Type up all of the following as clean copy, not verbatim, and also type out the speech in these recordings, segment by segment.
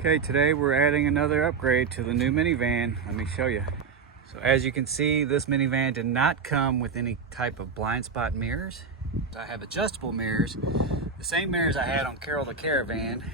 Okay, today we're adding another upgrade to the new minivan. Let me show you. So as you can see, this minivan did not come with any type of blind spot mirrors. I have adjustable mirrors, the same mirrors I had on Carol the Caravan,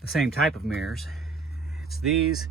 the same type of mirrors. It's these.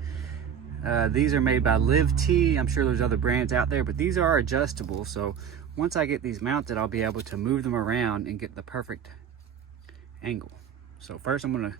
These are made by Live T. I'm sure there's other brands out there, but these are adjustable. So once I get these mounted, I'll be able to move them around and get the perfect angle. So first I'm gonna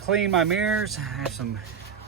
clean my mirrors. I have some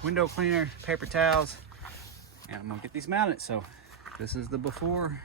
window cleaner, paper towels, and I'm gonna get these mounted. So this is the before.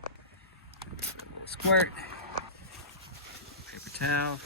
A little squirt, paper towel.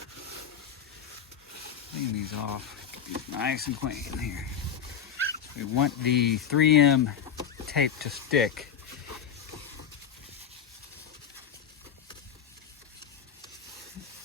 Clean these off, get these nice and clean here. We want the 3M tape to stick.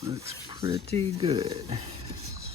Looks pretty good.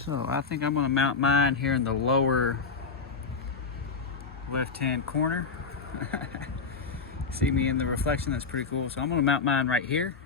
So I think I'm gonna mount mine here in the lower left-hand corner. See me in the reflection, that's pretty cool. So I'm gonna mount mine right here.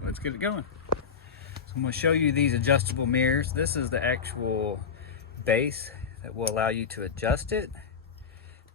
So let's get it going. So I'm gonna show you these adjustable mirrors. This is the actual base that will allow you to adjust it.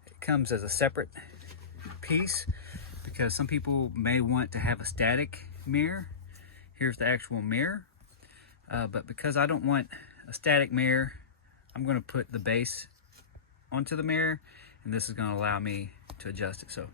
It comes as a separate piece because some people may want to have a static mirror. Here's the actual mirror, but because I don't want a static mirror, I'm going to put the base onto the mirror, and this is going to allow me to adjust it. So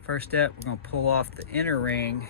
first step, we're going to pull off the inner ring,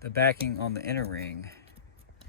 the backing on the inner ring,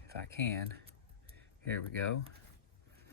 if I can. Here we go.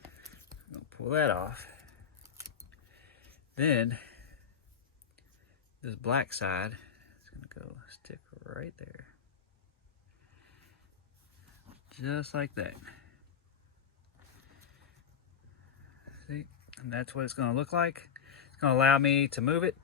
I'm going to pull that off. Then this black side is going to go stick right there. Just like that. See? And that's what it's going to look like. It's going to allow me to move it.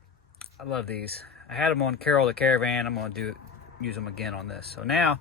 I love these. I had them on Carol the Caravan. I'm going to use them again on this. So now,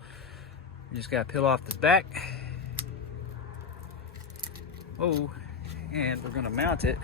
you just got to peel off this back. Oh, and we're going to mount it.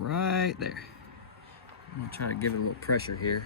Right there. I'm gonna try to give it a little pressure here.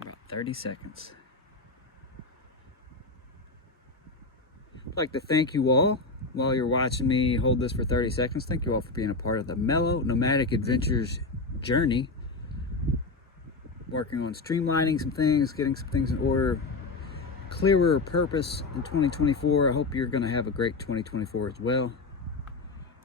About 30 seconds. I'd like to thank you all while you're watching me hold this for 30 seconds. Thank you all for being a part of the Mellow Nomadic Adventures journey. Working on streamlining some things, getting some things in order, clearer purpose in 2024. I hope you're gonna have a great 2024 as well.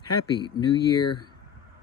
Happy New Year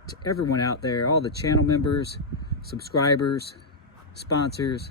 to everyone out there, all the channel members, subscribers, sponsors,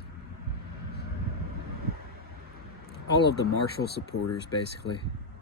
all of the Marshall supporters, basically.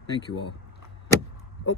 Thank you all. Oh,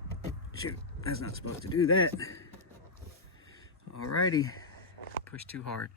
shoot, that's not supposed to do that. Alrighty, push too hard.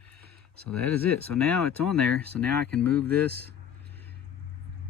So that is it. So now it's on there. So now I can move this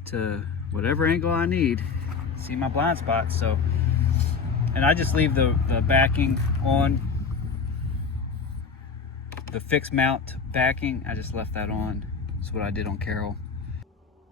to whatever angle I need. See my blind spots. So. And I just leave the backing on, the fixed mount backing. I just left that on. That's what I did on Carol.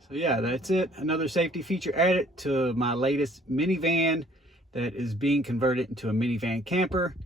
So yeah, that's it. Another safety feature added to my latest minivan that is being converted into a minivan camper.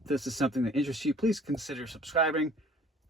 If this is something that interests you, please consider subscribing.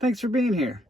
Thanks for being here.